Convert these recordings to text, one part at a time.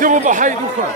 دبوا بحي دوكا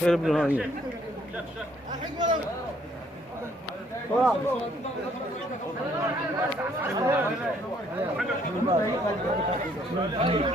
خير بالهاي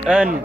ان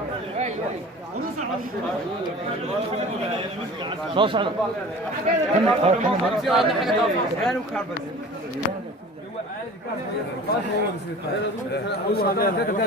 صوص على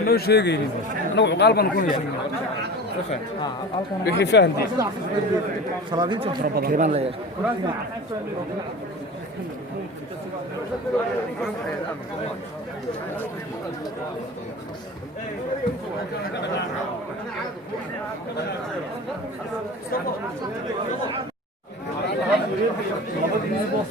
لو شيء نوع قلبا نكون بحي فهمتي صلابين تفربض كيبان لا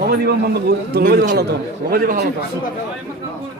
labadii baan ma labadii baan la doon labadii baan la doon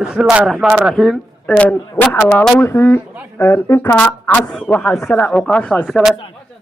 بسم الله الرحمن الرحيم waxa laala wixii inta cas waxa iskala cuqaasha iskala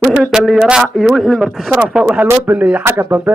wixii dhalinyara iyo wixii marti sharafa waxa loo baneeyay xagga dambe